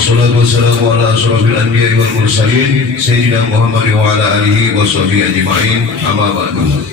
Wassalatu wassalamu ala asyrafil anbiya'i wal mursalin Sayyidina Muhammad wa ala alihi wa sahbihi ajma'in. Amma ba'du.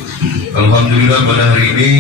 Alhamdulillah pada hari ini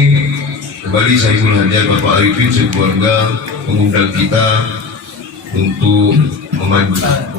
kembali Saiful Hajat Bapak Arifin sekeluarga mengundang kita untuk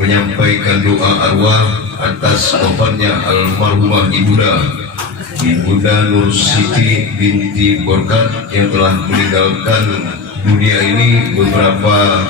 menyampaikan doa arwah atas wafatnya almarhumah Ibunda Nur Siti binti Borkat yang telah meninggalkan dunia ini beberapa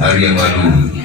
hari yang lalu.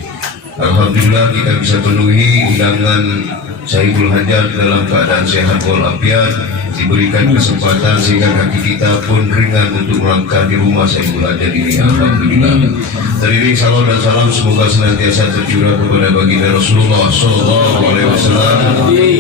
Alhamdulillah kita bisa penuhi undangan Saiful Hajat dalam keadaan sehat walafiat, diberikan kesempatan sehingga kaki kita pun ringan untuk melangkah di rumah Saiful Hajat ini. Alhamdulillah. Teriring salam dan salam semoga senantiasa tercurah kepada baginda Rasulullah SAW,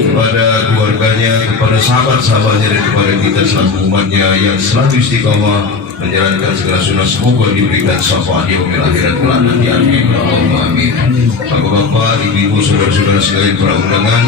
kepada keluarganya, kepada sahabat-sahabatnya dan kepada kita selaku umatnya yang selalu istiqamah menjalankan segala sunnah. Semoga diberikan syafaat di akhirat kelak nanti. Amin. Allahumma amin. Bapak-bapak, ibu-ibu, saudara-saudara sekalian para undangan,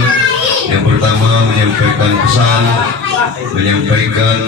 yang pertama menyampaikan pesan, menyampaikan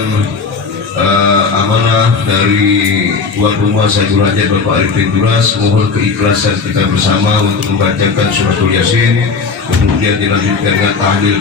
amanah dari tuan rumah Saiful Hajat Bapak Arifin Duras. Mohon keikhlasan kita bersama untuk membacakan suratul Yasin, kemudian dilanjutkan dengan tahlil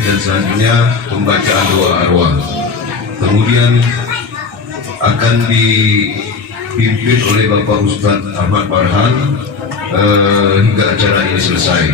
dan selanjutnya pembacaan doa arwah. Kemudian akan dipimpin oleh Bapak Ustadz Ahmad Farhan hingga acara ini selesai.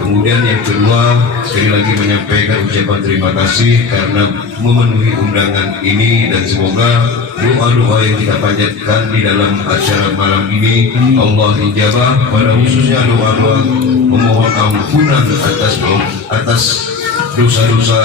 Kemudian yang kedua, sekali lagi menyampaikan ucapan terima kasih karena memenuhi undangan ini, dan semoga doa-doa yang kita panjatkan di dalam acara malam ini Allah ijabah, pada khususnya doa-doa memohon ampunan atas dosa-dosa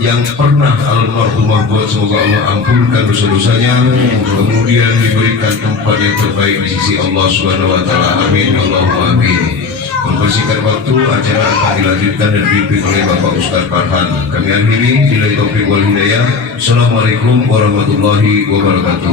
yang pernah almarhumah buat. Semoga Allah ampunkan dosa-dosanya, kemudian diberikan tempat yang terbaik di sisi Allah Subhanahu wa taala. Amin. Allahumma amin. Membersihkan waktu, acara akan dilanjutkan dan dipimpin oleh Bapak Ustadz Farhan. Kami akhiri, bila taufik wal hidayah. Assalamualaikum warahmatullahi wabarakatuh.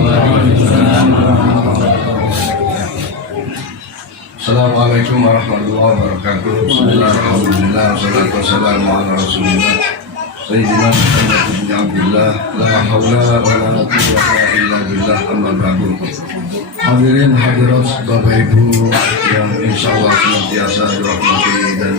Assalamualaikum warahmatullahi wabarakatuh. Alhamdulillah, wassalatu wassalamu ala rasulillah Sayyidina Muhammad bin Abdullah, la hawla wa la quwwata illa billah, amma ba'du. Hadirin hadirat Bapak Ibu yang insya Allah senantiasa dirahmati dan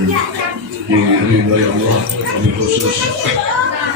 diridhai Allah, kami khusus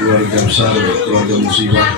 keluarga besar, keluarga musibah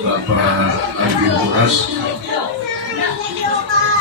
Bapak Arifin Duras.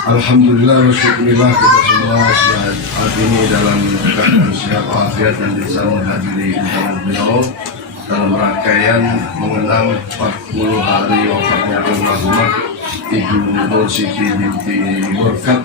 Alhamdulillah wa syukurillah kita semua saat ini dalam keadaan sehat walafiat dan bisa menghadiri undangan beliau dalam rangkaian mengenang 40 hari wafatnya almarhumah Ibu Nur Siti binti Borkat.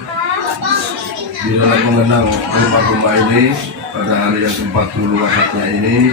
Di dalam mengenang almarhumah ini pada hari yang ke-40 wafatnya ini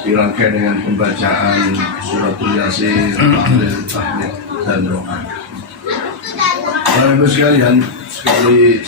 dirangkai dengan pembacaan suratul Yasin, tahlil dan doa. Bapak Ibu sekalian, sekali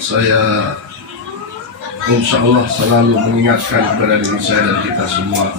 saya insya Allah selalu mengingatkan kepada diri saya dan kita semua,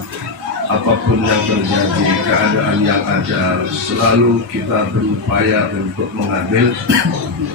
apapun yang terjadi, keadaan yang ada, selalu kita berupaya untuk mengambil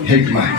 hikmah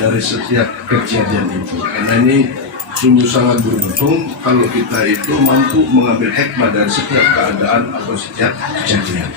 dari setiap kejadian itu. Karena ini sungguh sangat beruntung kalau kita itu mampu mengambil hikmah dari setiap keadaan atau setiap kejadian.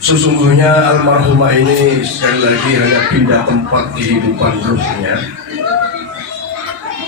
Sesungguhnya almarhumah ini sekali lagi hanya pindah tempat kehidupan ruhnya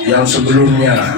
yang sebelumnya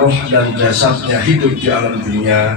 roh dan jasadnya hidup di alam dunia,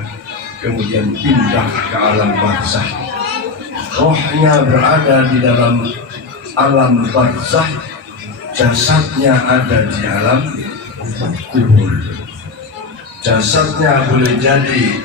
kemudian pindah ke alam barzah. Rohnya berada di dalam alam barzah, jasadnya ada di alam kubur. Jasadnya boleh jadi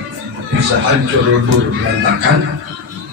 bisa hancur lebur berantakan,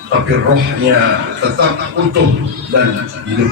tapi rohnya tetap utuh dan hidup.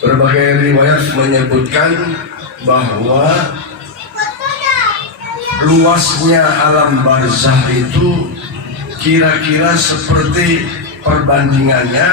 Berbagai riwayat menyebutkan bahwa luasnya alam barzah itu kira-kira seperti perbandingannya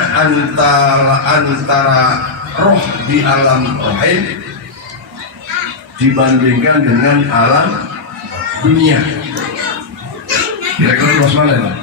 antara roh di alam rohim dibandingkan dengan alam dunia. Kira-kira luas mana ya?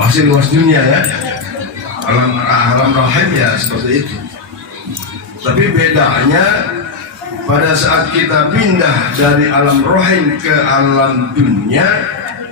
Masih luas dunia ya. Alam rohim ya seperti itu. Tapi bedanya pada saat kita pindah dari alam rohim ke alam dunia,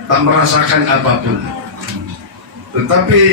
tak merasakan apapun. Tetapi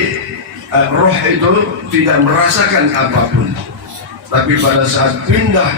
roh itu tidak merasakan apapun. Tapi pada saat pindah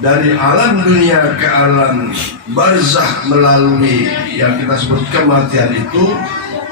dari alam dunia ke alam barzakh melalui yang kita sebut kematian itu,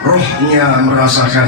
rohnya merasakan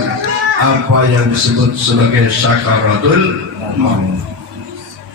apa yang disebut sebagai sakaratul maut.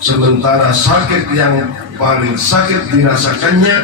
Sementara sakit yang paling sakit dirasakannya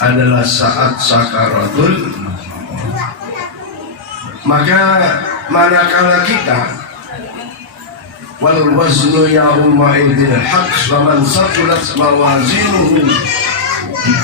adalah saat sakaratul maut. Maka manakala kita wal waznu yawma idzin haqq faman saqulat mawazinuhu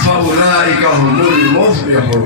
faulaika humul muflihun.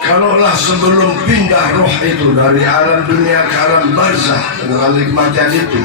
Kalaulah sebelum pindah roh itu dari alam dunia ke alam barzakh dengan kematian itu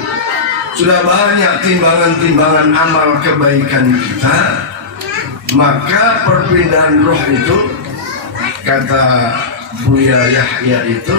sudah banyak timbangan-timbangan amal kebaikan kita, maka perpindahan roh itu, kata Buya Yahya, itu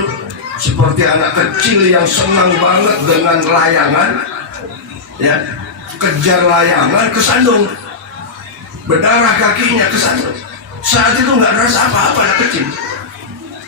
seperti anak kecil yang senang banget dengan layangan, ya, kejar layangan kesandung, berdarah kakinya kesandung. Saat itu nggak rasa apa-apa anak kecil.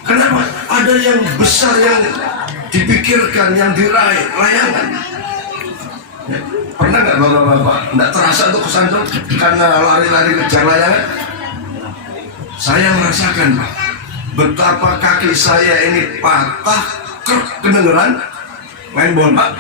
Kenapa? Ada yang besar yang dipikirkan, yang diraih, layangan. Ya, pernah nggak bapak-bapak nggak terasa tuh kesandung karena lari-lari kejar layangan? Saya merasakan, Pak, betapa kaki saya ini patah, kedengeran main bola,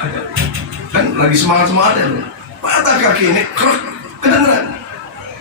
kan lagi semangat-semangatnya, patah kaki ini kedengeran.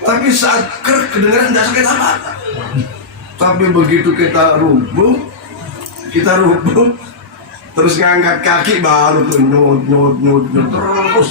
Tapi saat kedengeran tidak sakit apa-apa. Tapi begitu kita rubuh, terus ngangkat kaki baru tuh nyut terus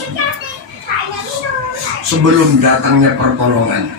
sebelum datangnya pertolongan.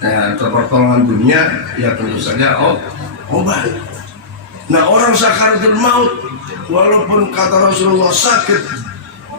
Nah, pertolongan dunia ya tentu saja obat. Nah, orang sakaratul maut walaupun kata Rasulullah sakit,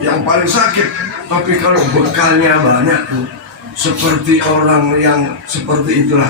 yang paling sakit, tapi kalau bekalnya banyak tuh seperti orang yang seperti itulah,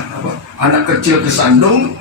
anak kecil kesandung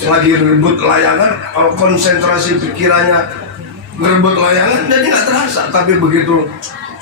lagi rebut layangan, kalau konsentrasi pikirannya merebut layangan jadi nggak terasa. Tapi begitu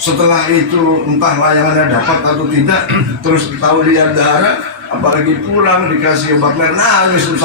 setelah itu entah layangannya dapat atau tidak, terus tahu dia darah, apalagi pulang dikasih obat merah, nangis tuh,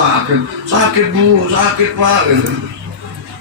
sakit bu, sakit pak gitu.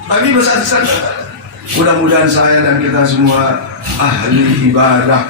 Tapi besar di sana, mudah-mudahan saya dan kita semua ahli ibadah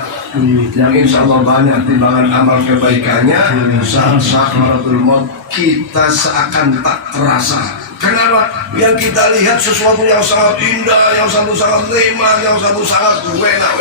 yang insya Allah banyak timbangan amal kebaikannya, saat sakaratul maut kita seakan tak terasa. Kenapa? Yang kita lihat sesuatu yang sangat indah, yang sangat nikmat, yang sangat enak.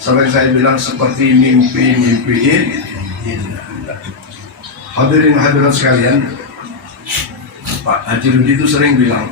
Sampai saya bilang seperti mimpi-mimpiin. Hadirin hadirat sekalian, Pak Haji Rudi itu sering bilang,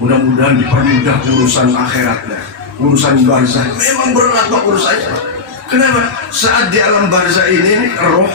mudah-mudahan dipermudah urusan akhiratnya, urusan barzakh. Memang berat Pak urusannya. Kenapa? Saat di alam barzakh ini roh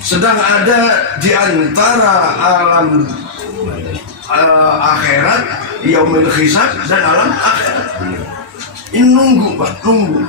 sedang ada di antara alam akhirat, yaumil hisab, dan alam akhirat. Ini nunggu Pak, nunggu.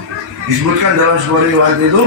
Disebutkan dalam sebuah riwayat itu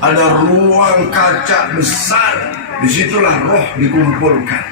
ada ruang kaca besar. Disitulah roh dikumpulkan.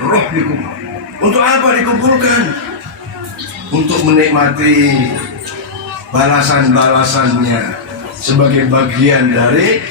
Roh dikumpulkan. Untuk apa dikumpulkan? Untuk menikmati balasan-balasannya sebagai bagian dari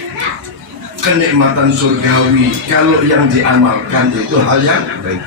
kenikmatan surgawi. Kalau yang diamalkan itu hal yang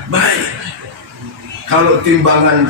baik. Kalau timbangan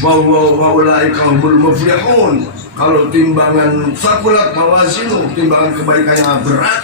waulaikahumul muflihun, kalau timbangan sakulat mawazinu, timbangan kebaikannya berat,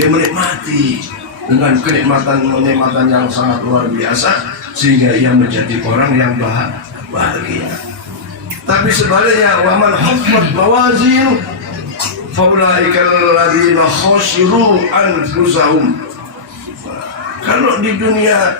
dia menikmati dengan kenikmatan yang sangat luar biasa, sehingga ia menjadi orang yang bahagia. Tapi sebaliknya, waman haffat mawazinu faulaikal ladzina khasiru anfusahum. Kalau di dunia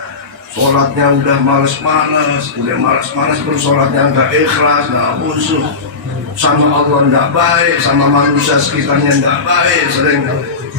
sholatnya udah malas-malas, terus sholatnya nggak ikhlas, nggak khusyuk, sama Allah nggak baik, sama manusia sekitarnya nggak baik, sering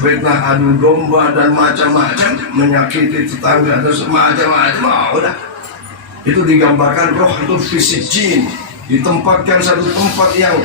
fitnah, adu domba dan macam-macam, menyakiti tetangga atau semacam-macam, udah. Itu digambarkan roh itu fisik jin, ditempatkan satu tempat yang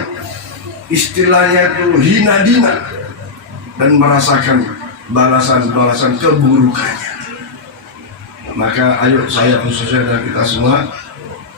istilahnya itu hina dina dan merasakan balasan-balasan keburukannya. Maka ayo saya khususnya dan kita semua,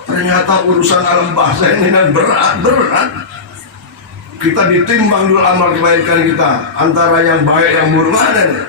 ternyata urusan alam bahasa ini kan berat. Kita ditimbang dulu amal kebaikan kita antara yang baik yang buruk mana.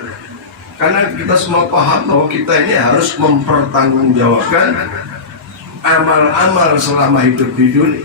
Karena kita semua paham bahwa kita ini harus mempertanggungjawabkan amal-amal selama hidup di dunia.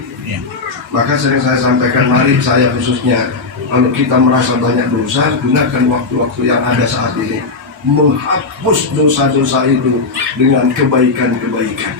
Maka sering saya sampaikan, mari saya khususnya, kalau kita merasa banyak dosa, gunakan waktu-waktu yang ada saat ini menghapus dosa-dosa itu dengan kebaikan-kebaikan.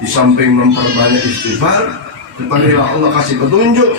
Di samping memperbanyak istighfar, kepadalah Allah kasih petunjuk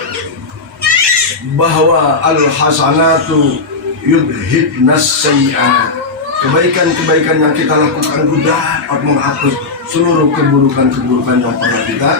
bahwa al-hasanatu yudhibnas sayyi'at. Kebaikan-kebaikan yang kita lakukan itu dapat menghapus seluruh keburukan-keburukan yang pernah kita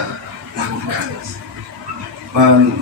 lakukan.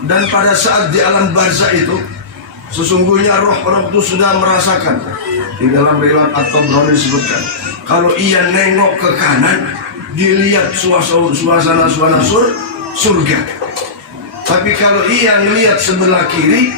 Dan pada saat di alam barzakh itu, sesungguhnya roh-roh itu sudah merasakan. Di dalam riwayat At-Tabrani disebutkan, kalau ia nengok ke kanan, dilihat suasana surga. Tapi kalau ia melihat sebelah kiri,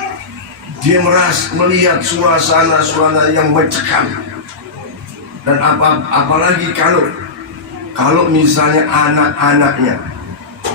dia melihat suasana yang mencekam. Dan apalagi kalau misalnya anak-anaknya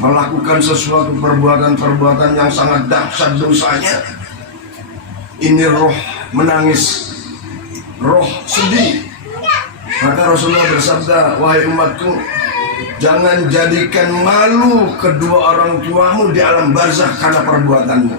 melakukan sesuatu perbuatan-perbuatan yang sangat dahsyat dosanya, ini roh menangis, roh sedih. Maka Rasulullah bersabda, wahai umatku, jangan jadikan malu kedua orang tuamu di alam barzakh karena perbuatanmu.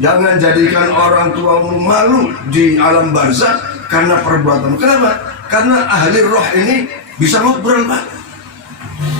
Jangan jadikan orang tuamu malu di alam barzakh karena perbuatanmu. Kenapa? Karena ahli roh ini bisa ngobrol, Pak.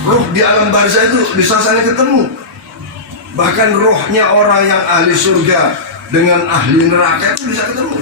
Roh di alam barzakh itu bisa saling ketemu. Bahkan rohnya orang yang ahli surga dengan ahli neraka itu bisa ketemu.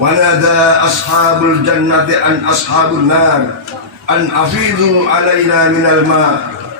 Wanada ashabul jannati an ashabun nar an afidu alaina minal ma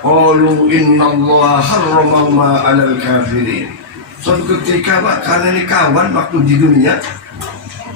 qalu innallaha harrama 'alal kafirin. Suatu ketika, Pak, karena ini kawan waktu di dunia,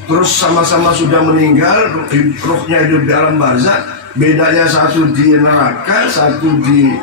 terus sama-sama sudah meninggal, rohnya hidup di alam barzakh, bedanya satu di neraka, satu di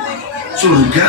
surga,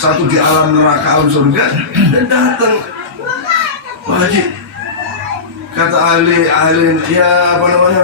satu di alam neraka, alam surga. Dan datang Pak Haji, kata ahli ya apa namanya,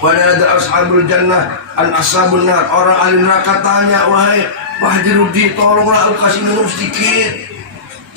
pada ada ashabul jannah an ashabun nar, orang ahli neraka tanya, wahai Pak Haji Rudi, tolonglah aku kasih minum sedikit,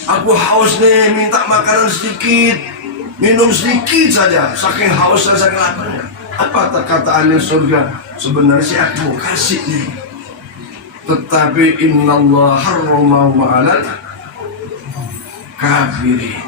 aku haus nih, minta makanan sedikit, minum sedikit saja, saking haus dan saking laparnya. Apa kata ahli surga? Sebenarnya sih aku mau kasih nih, tetapi innallaha harrama 'alal kafirin.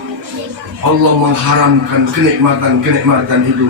Allah mengharamkan kenikmatan itu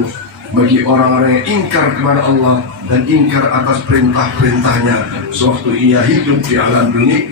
bagi orang-orang yang ingkar kepada Allah dan ingkar atas perintah-perintahnya sewaktu ia hidup di alam dunia.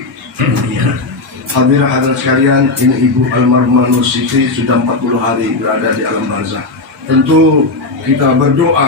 Hadirin hadirat sekalian, ini Ibu almarhumah Nur Siti sudah 40 hari berada di alam barzakh. Tentu kita berdoa,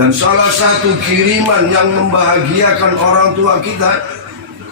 dan salah satu kiriman yang membahagiakan orang tua kita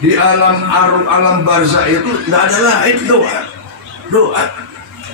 di alam barzakh itu tidak ada lain doa.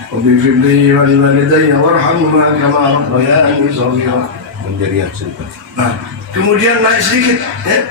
Wabifirli waliwalidayya warhamhuma kama rabbayani shaghira. Menjadi action. Nah, kemudian naik sedikit, ya.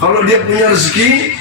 Kalau dia punya rezeki,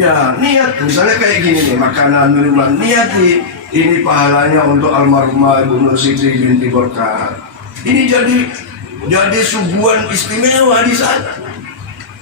ya niat, misalnya kayak gini nih, makanan, minuman, niat nih, ini pahalanya untuk almarhumah Ibu Nur Siti binti Borkah. Ini jadi suguhan istimewa di sana.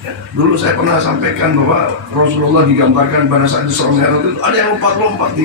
Ya, dulu saya pernah sampaikan bahwa Rasulullah digambarkan pada saat Isra Mi'raj itu ada yang lompat-lompat.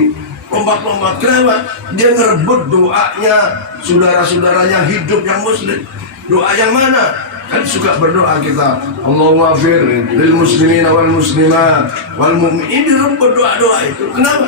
Kenapa? Dia ngerebut doanya saudara-saudara yang hidup yang muslim. Doa yang mana? Kan suka berdoa kita, Allahumma fir lil muslimina wal muslimat wal mu'minin, direbut doa-doa itu. Kenapa?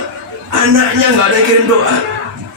Anaknya nggak ada yang kirim doa,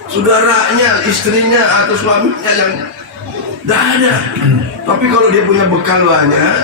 saudaranya, istrinya atau suaminya yang nggak ada. Tapi kalau dia punya bekal banyak,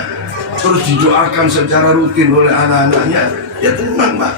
terus didoakan secara rutin oleh anak-anaknya, ya tenang, Pak.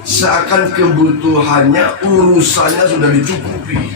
Seakan kebutuhannya, urusannya sudah dicukupi.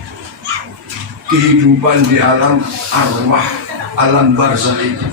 Kehidupan di alam arwah, alam barzakh itu.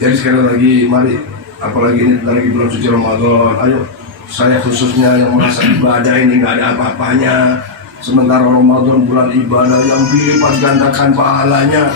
Jadi sekali lagi, mari, apalagi ini lagi bulan suci Ramadan, ayo, saya khususnya yang merasa ibadah ini nggak ada apa-apanya, sementara Ramadan bulan ibadah yang dilipat gandakan pahalanya,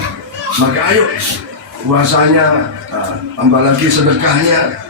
maka ayo puasanya, tambah lagi sedekahnya,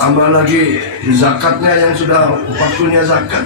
tambah lagi zakatnya yang sudah waktunya zakat,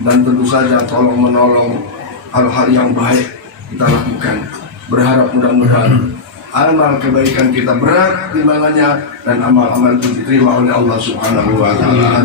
dan tentu saja tolong menolong hal-hal yang baik kita lakukan. Berharap mudah-mudahan amal kebaikan kita berat timbangannya dan amal-amal itu diterima oleh Allah Subhanahu wa taala.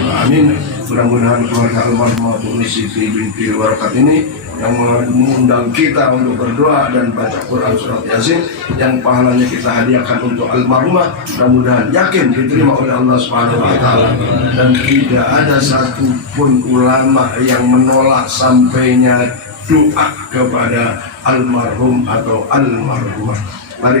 Amin. Mudah-mudahan keluarga almarhumah Bu Siti binti Borkah ini yang mengundang kita untuk berdoa dan baca Quran surat Yasin yang pahalanya kita hadiahkan untuk almarhumah, mudah-mudahan yakin diterima oleh Allah Subhanahu wa taala. Dan tidak ada satupun ulama yang menolak sampainya doa kepada almarhum atau almarhumah. Mari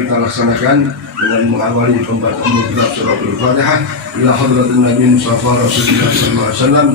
kita laksanakan dengan mengawali pembacaan kitab surat Al-Fatihah ila hadratin Nabi Mustafa Rasulullah sallallahu alaihi wasallam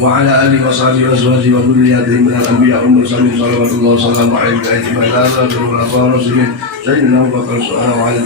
wa ala alihi wa sahbihi wa azwajihi wa dhurriyyatihi min al-anbiya wal mursalin sallallahu alaihi wa sallam سيدنا أبو بكر سبحانه وعلى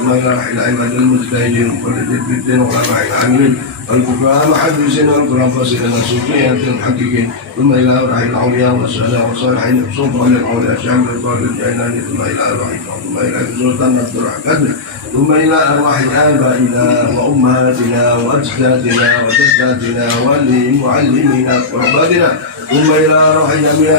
إلى أئمة المجتهدين ومقلدين في الدين وعلماء العاملين والفقهاء المحدثين والقرآن فاسدين الصوفية المحققين ثم إلى أرواح الأولياء والسادة والصالحين صوفا للأولياء شامل القادر الجيلاني ثم إلى أرواح ثم إلى سلطان عبد الرحمن ثم إلى أرواح آبائنا وأمهاتنا وأجدادنا وجداتنا ولمعلمينا وقرباتنا ثم إلى أرواح جميع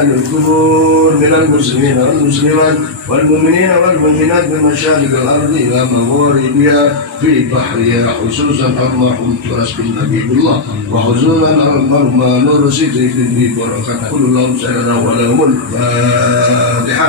القبور من المسلمين والمسلمات والمؤمنين والمؤمنات من مشارق الأرض إلى مغاربها في بحرها خصوصا المرحوم تراس بن حبيب الله وخصوصا المرمى نور سيدي في بركة كل لهم سيدنا ولهم الفاتحة.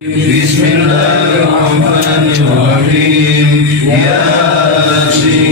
بسم الله الرحمن الرحيم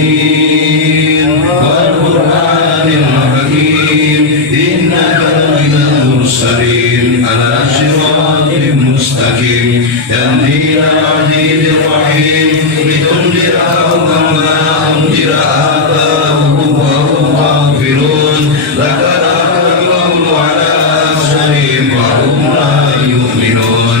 ياسين والقرآن الحكيم إنك لمن المرسلين على صراط مستقيم تنزيل العزيز الرحيم لتنذر قوما ما أنذر آباؤهم وهم غافلون لقد أخذهم على أبصارهم وهم لا يؤمنون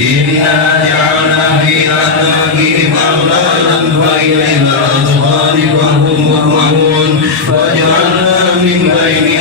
إنا جعلنا في أعناقهم أغلالا فهي إلى الأذقان فهم مقمحون وجعلنا من بين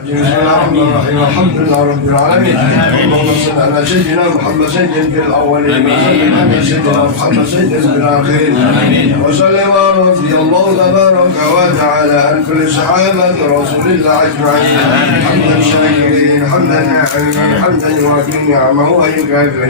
بسم الله الرحمن الرحيم الحمد لله رب العالمين اللهم صل على سيدنا محمد سيد في الاولين وسلم على سيدنا محمد سيد في الاخرين وسلم ورضي الله تبارك وتعالى عن كل صحابه رسول الله اجمعين حمدا شاكرين حمدا ناعمين حمدا يوافي نعمه ويكافئ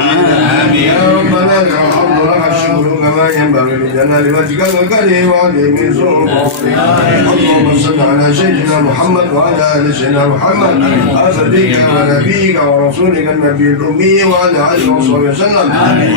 يا ربنا لك الحمد لك الشكر كما ينبغي لجلال وجهك الكريم وعظيم سلطانك اللهم صل على سيدنا محمد وعلى ال سيدنا محمد عبدك ونبيك ورسولك النبي الأمي وعلى آله وصحبه وسلم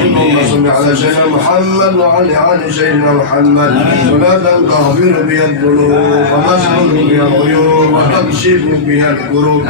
اللهم صل على سيدنا محمد وعلى آل سيدنا محمد صلاة تغفر بها الذنوب وتسلل بها الغيوب وتكشف بها الكروب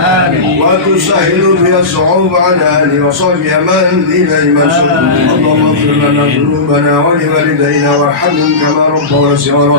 وتسهل بها الصعوب على آله وصحبه من إليه منسوب اللهم اغفر لنا ذنوبنا ولوالدينا وارحمهم كما ربونا صغارا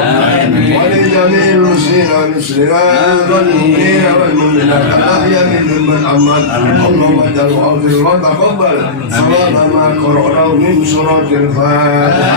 ولجميع المسلمين والمسلمات والمؤمنين والمؤمنات الأحياء منهم من أمات اللهم اجعله أغفر وتقبل ثواب ما قرأناه من سورة الفاتحة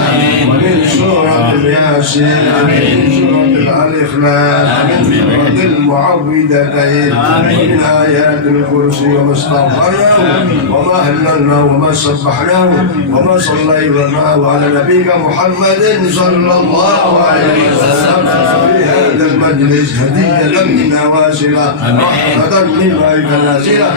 ومن سورة الياسين ومن سورة الإخلاص ومن سورة المعوذتين ومن آيات الكرسي وما استغفرناه وما هللناه وما سبحناه وما صليناه على نبيك محمد صلى الله عليه وسلم في هذا المجلس هدية منا واسلة رحمة من غير نازلة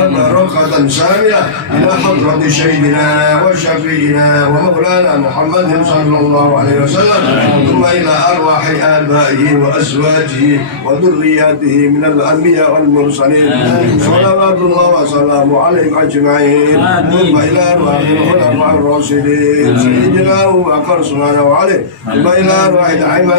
وبركة شاملة إلى حضرة سيدنا وشفينا ومولانا محمد صلى الله عليه وسلم ثم إلى أرواح آبائه وأزواجه وذرياته من الأنبياء والمرسلين صلوات الله وسلامه عليهم أجمعين ثم إلى أرواح الخلفاء الراشدين سيدنا أبو بكر سبحانه وعليه ثم إلى أرواح الأئمة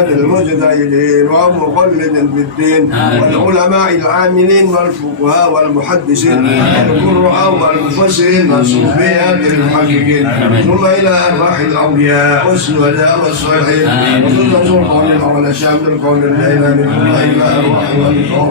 المجتهدين ومقلد في الدين والعلماء العاملين والفقهاء والمحدثين والقراء والمفسرين والصوفيات المحققين ثم إلى أرواح الأولياء والشهداء والصالحين وسلطان سلطان الأول الشام القول الجيلاني ثم إلى أرواح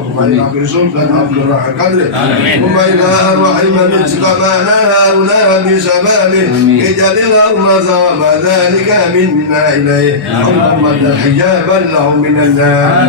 ثم إلى سلطان عبد الرحمن قدر ثم إلى أرواح من استقبلنا هؤلاء بسببه اجعل اللهم ثواب ذلك منا إليه اللهم اجعل حجابا لهم من النار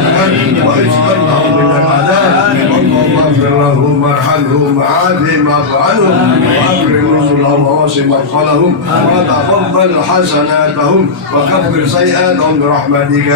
ورزقا لهم من العذاب اللهم اغفر لهم وارحمهم وعافهم واعف عنهم واكرم نزلهم وواسع مدخلهم وتقبل حسناتهم وكفر سيئاتهم برحمتك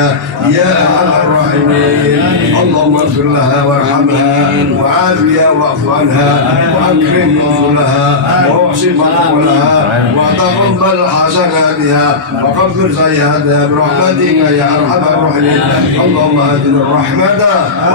يا ارحم الراحمين اللهم اغفر لها وارحمها وعافها واعف عنها واكرم نزلها وواسع مدخلها وتقبل حسناتها وكفر سيئاتها برحمتك يا ارحم الراحمين اللهم اتنا الرحمه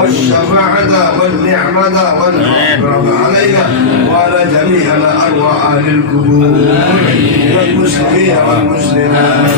والشفاعه والنعمه النعمة والفضل علينا وعلى جميع الأرواح أهل القبور والمسلمين والمسلمات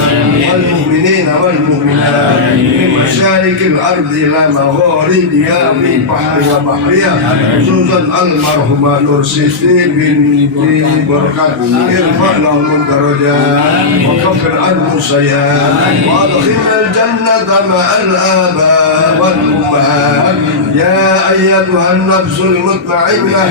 والمؤمنين والمؤمنات من مشارق الأرض إلى مغاربها في بحر وبحرها خصوصا المرحوم نور سيدي بنتي بركات ارفع لهم الدرجات وكفر عنهم السيئات وادخلنا الجنة مع الآباء والأمهات يا أيتها النفس المطمئنة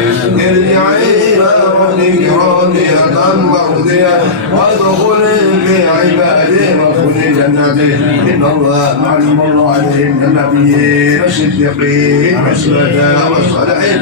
ارجعي إلى ربك راضية مرضية وادخلي في عبادي وادخلي جنتي إن الله مع المرضين النبيين والصديقين والشهداء والصالحين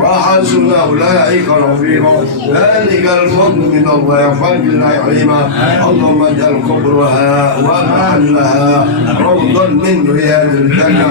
وحسن أولئك رفيقا ذلك الفضل من الله وفضل الله عليما اللهم اجعل قبرها ومحلها روضا من رياض الجنة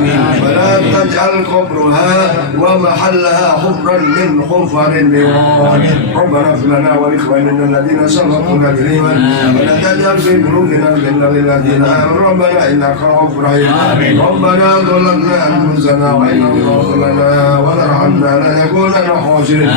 ولا تجعل قبرها ومحلها حفرا من حفر النيران ربنا اغفر لنا ولإخواننا الذين سبقونا بالإيمان ولا تجعل في قلوبنا غلا للذين آمنوا ربنا إنك رؤوف رحيم ربنا ظلمنا أنفسنا وإن لم تغفر لنا وترحمنا لنكونن خاسرين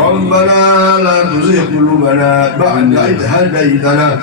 ربنا لا تزغ قلوبنا بعد إذ هديتنا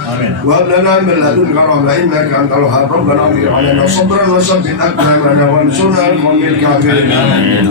وهب لنا من لدنك رحمة إنك أنت الوهاب ربنا اغفر علينا صبرا وثبت أقدامنا وانصرنا على القوم الكافرين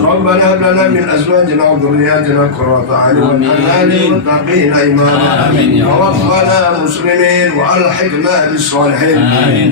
ربنا هب لنا من أزواجنا وذرياتنا قرة أعين واجعلنا للمتقين إماما توفنا مسلمين وألحقنا بالصالحين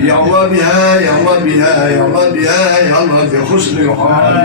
يا الله بها يا الله بها يا الله بها يا الله في حسن الحال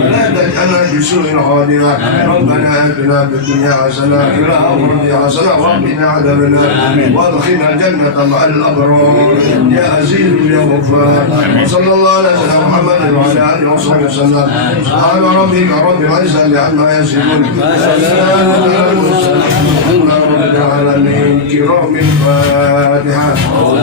ولا تجعلنا في سوء الخاتمة ربنا آتنا في الدنيا حسنة وفي الآخرة حسنة وقنا عذاب النار وادخلنا الجنة مع الأبرار يا عزيز يا غفار وصلى الله على سيدنا محمد وعلى آله وصحبه وسلم سبحان ربك رب العزة عما يصفون وسلام على المرسلين رب العالمين كرام الفاتحة أعوذ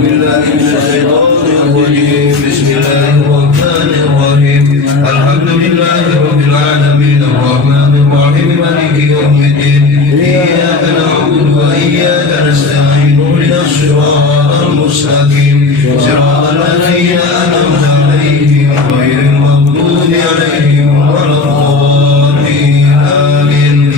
بالله من الشيطان الرجيم بسم الله الرحمن الرحيم الحمد لله رب العالمين الرحمن الرحيم مالك يوم الدين إياك نعبد وإياك نستعين اهدنا الصراط المستقيم صراط الذين أنعمت عليهم غير المغضوب عليهم ولا الضالين آمين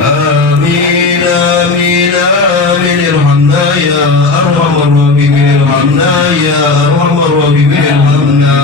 آمين آمين آمين ارحمنا يا أرحم الراحمين ارحمنا يا أرحم الراحمين ارحمنا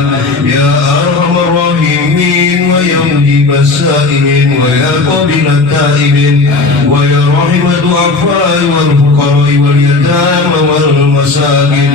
يا أرحم الراحمين ويا مجيب السائلين ويا قابل التائبين ويا رحم الضعفاء والفقراء واليتامى والمساكين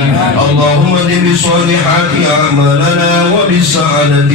اللهم ادم بصالحات أعمالنا وبالسعادة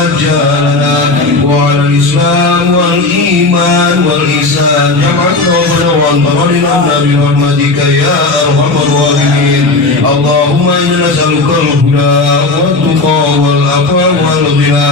آجالنا وعلى الإسلام والإيمان والإحسان جمعنا وأنت رضينا برحمتك يا أرحم الراحمين اللهم إنا نسألك الهدى والتقى والعفو والغنى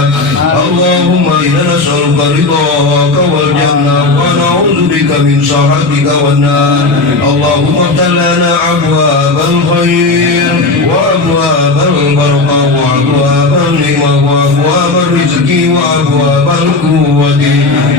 اللهم إنا نسألك رضاك والجنة ونعوذ بك من سخطك والنار اللهم افتح لنا أبواب الخير وأبواب البركة وأبواب النعمة وأبواب الرزق وأبواب القوة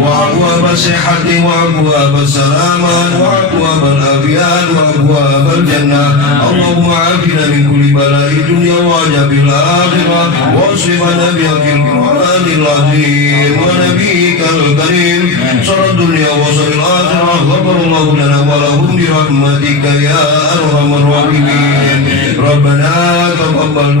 وأبواب الصحة وأبواب السلامة وأبواب الأبيان وأبواب الجنة اللهم عافنا من كل بلاء الدنيا وعذاب الآخرة واصرفنا بحق القرآن العظيم ونبيك الكريم شر الدنيا وشر الآخرة غفر الله لنا ولهم برحمتك يا أرحم الراحمين ربنا تقبل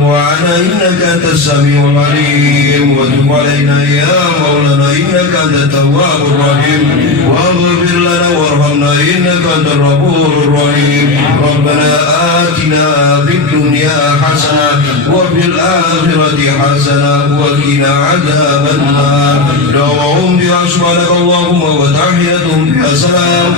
دعاءنا إنك أنت السميع العليم وتب علينا يا مولانا إنك أنت التواب الرحيم واغفر لنا وارحمنا إنك أنت الغفور الرحيم ربنا آتنا في الدنيا حسنة وفي الآخرة حسنة وقنا عذاب النار دعوهم بها سبحانك اللهم وتحيتهم بها سلام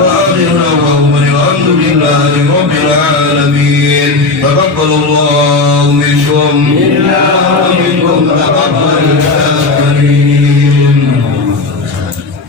وآخر دعواهم الحمد لله رب العالمين تقبل الله منكم إنا ومنكم تقبل يا كريم.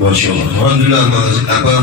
Masya Allah.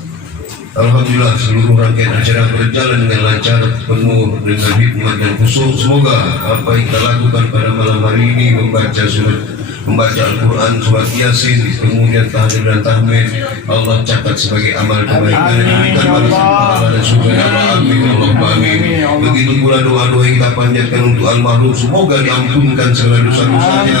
Alhamdulillah seluruh rangkaian acara berjalan dengan lancar, penuh dengan hikmat dan khusyuk. Semoga apa yang kita lakukan pada malam hari ini membaca surat membaca Al-Quran, surat Yasin, kemudian tahlil dan tahmid, Allah catat sebagai amal kebaikan dan diberikan balasan pahala dan surga ya Allah. Amin Allahumma amin. Begitu pula doa-doa yang kita panjatkan untuk almarhum, semoga diampunkan segala dosa-dosanya,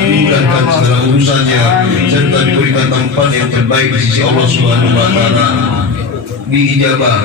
dimudahkan segala urusannya, serta diberikan tempat yang terbaik di sisi Allah Subhanahu wa taala, diijabah,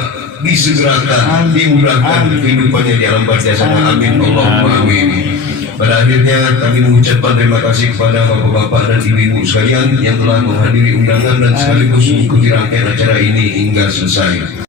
disegerakan, dimudahkan kehidupannya di alam barzah sana. Amin Allahumma amin. Pada akhirnya kami mengucapkan terima kasih kepada bapak-bapak dan ibu-ibu sekalian yang telah menghadiri undangan dan sekaligus mengikuti rangkaian acara ini hingga selesai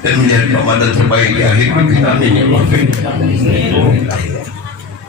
dan menjadi Ramadan terbaik di akhir kita. Amin ya Allah.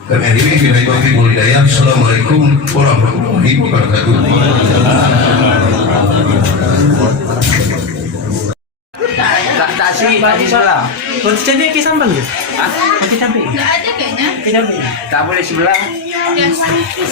Kami akhiri billahi taufiq wal hidayah. Assalamualaikum warahmatullahi wabarakatuh. Tadi sebelah. Roti cabai ke sambal ya? Hah? Roti cabai? Nggak ada kayaknya. Ke cabai. Tak boleh sebelah. Ya, sedikit.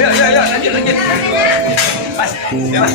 Ya, lanjut. Pas. Ya, Mas.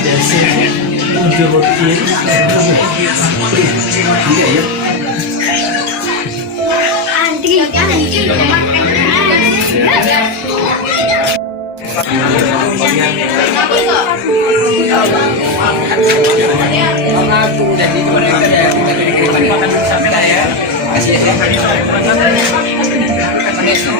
Biasa. Roti. Iya, ya. Terima kasih.